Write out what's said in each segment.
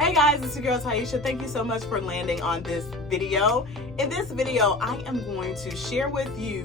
Hey guys, it's your girl Taisha. Thank you so much for landing on this video. In this video, I am going to share with you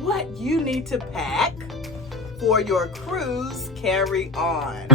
what you need to pack for your cruise carry-on.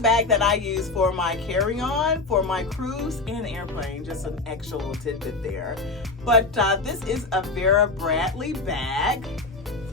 Bag that I use for my carry-on, for my cruise and airplane. Just an extra little tidbit there. But this is a Vera Bradley bag,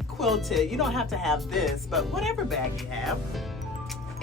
quilted. You don't have to have this, but whatever bag you have.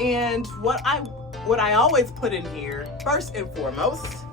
And what I always put in here, first and foremost,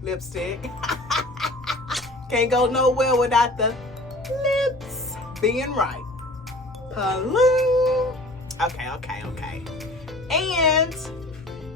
lipstick. Can't go nowhere without the lips being right. Hello. Okay. And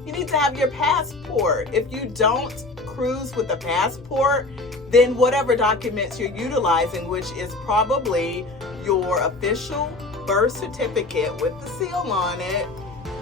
you need to have your passport. If you don't cruise with a passport, then whatever documents you're utilizing, which is probably your official birth certificate with the seal on it,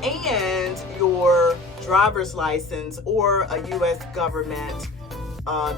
and your driver's license or a U.S. government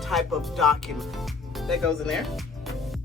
type of document. That goes in there.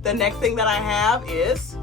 The next thing that I have is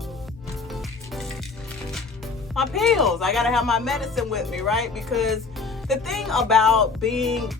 my pills. I gotta have my medicine with me, right? Because the thing about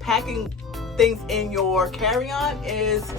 packing things in your carry-on is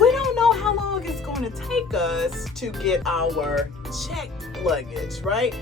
we don't know how long it's going to take us to get our checked luggage, right?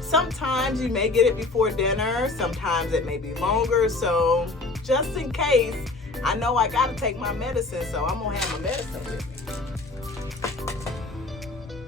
Sometimes you may get it before dinner, sometimes it may be longer. So just in case, I know I gotta take my medicine, so I'm gonna have my medicine with me.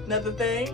Another thing,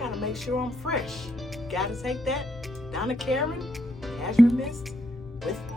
gotta make sure I'm fresh. Gotta take that down to Karen, Casual Mist with me.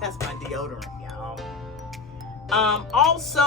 That's my deodorant, y'all. Also,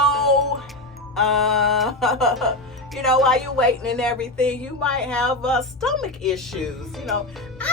while you're waiting and everything, you might have stomach issues. I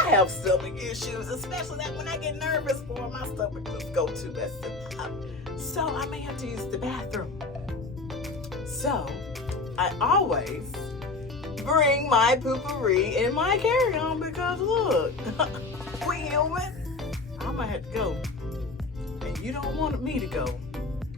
have stomach issues, especially that when I get nervous, boy, my stomach just go too messed up. So I may have to use the bathroom. So I always bring my poopery in my carry-on because look, we human. I might have to go, and you don't want me to go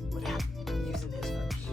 without using this first.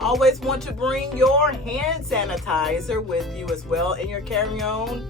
Always want to bring your hand sanitizer with you as well in your carry-on.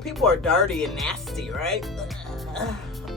People are dirty and nasty, right?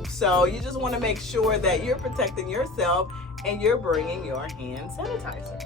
So you just want to make sure that you're protecting yourself and you're bringing your hand sanitizer.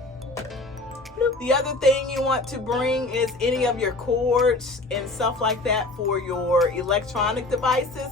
The other thing you want to bring is any of your cords and stuff like that for your electronic devices.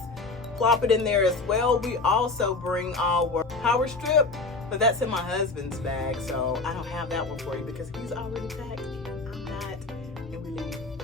Plop it in there as well. We also bring our power strip, but that's in my husband's bag, so I don't have that one for you because he's already packed. I'm not, and we leave in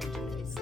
2 days.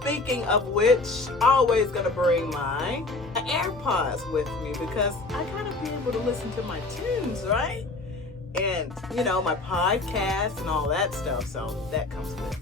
Speaking of which, always gonna bring my AirPods with me because I gotta be able to listen to my tunes, right? And my podcast and all that stuff, so that comes with.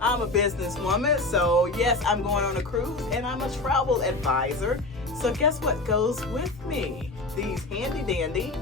I'm a businesswoman, so yes, I'm going on a cruise and I'm a travel advisor. So guess what goes with me? These handy dandy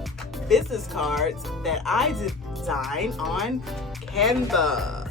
business cards that I design on Canva.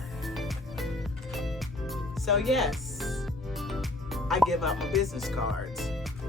So yes, I give out my business cards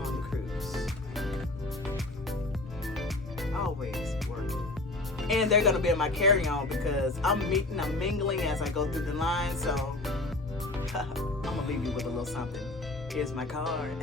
on the cruise. Always working. And they're gonna be in my carry-on because I'm mingling as I go through the line, so I'm gonna leave you with a little something. Here's my card.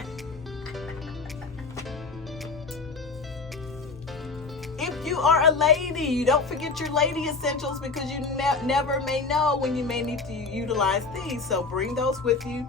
If you are a lady, don't forget your lady essentials because you never may know when you may need to utilize these. So bring those with you.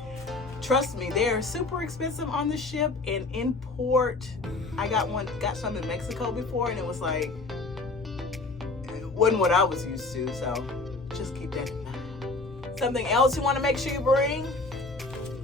Trust me, they're super expensive on the ship and import. I got some in Mexico before and it was like, it wasn't what I was used to. So just keep that in mind. Something else you want to make sure you bring?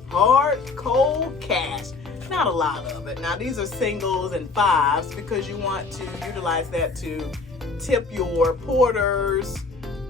Hard, cold cash. Not a lot of it. Now these are singles and fives because you want to utilize that to tip your porters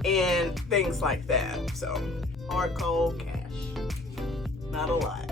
and things like that. So hard, cold cash. Not a lot.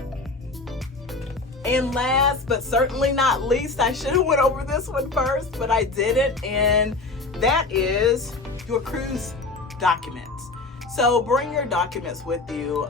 And last but certainly not least, I should have went over this one first, but I didn't, and that is your cruise documents. So bring your documents with you.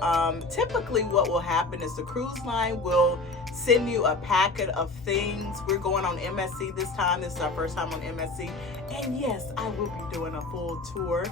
Typically what will happen is the cruise line will send you a packet of things. We're going on MSC this time. This is our first time on MSC. And yes, I will be doing a full tour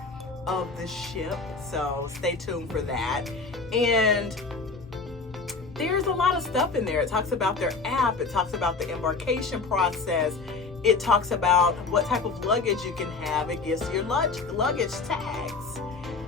of the ship. So stay tuned for that. And there's a lot of stuff in there. It talks about their app. It talks about the embarkation process. It talks about what type of luggage you can have. It gives your luggage tags.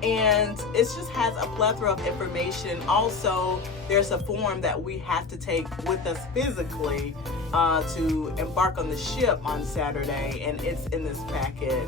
And it just has a plethora of information. Also, there's a form that we have to take with us physically to embark on the ship on Saturday, and it's in this packet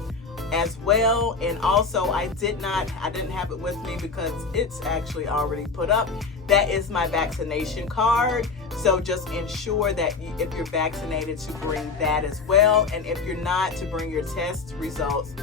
as well. And also, I didn't have it with me because it's actually already put up. That is my vaccination card. So just ensure that if you're vaccinated, to bring that as well. And if you're not, to bring your test results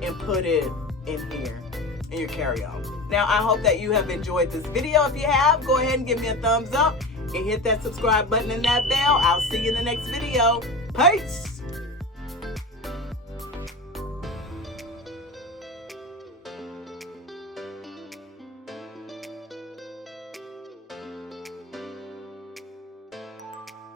and put it in here in your carry-on. Now, I hope that you have enjoyed this video. If you have, go ahead and give me a thumbs up and hit that subscribe button and that bell. I'll see you in the next video. Peace.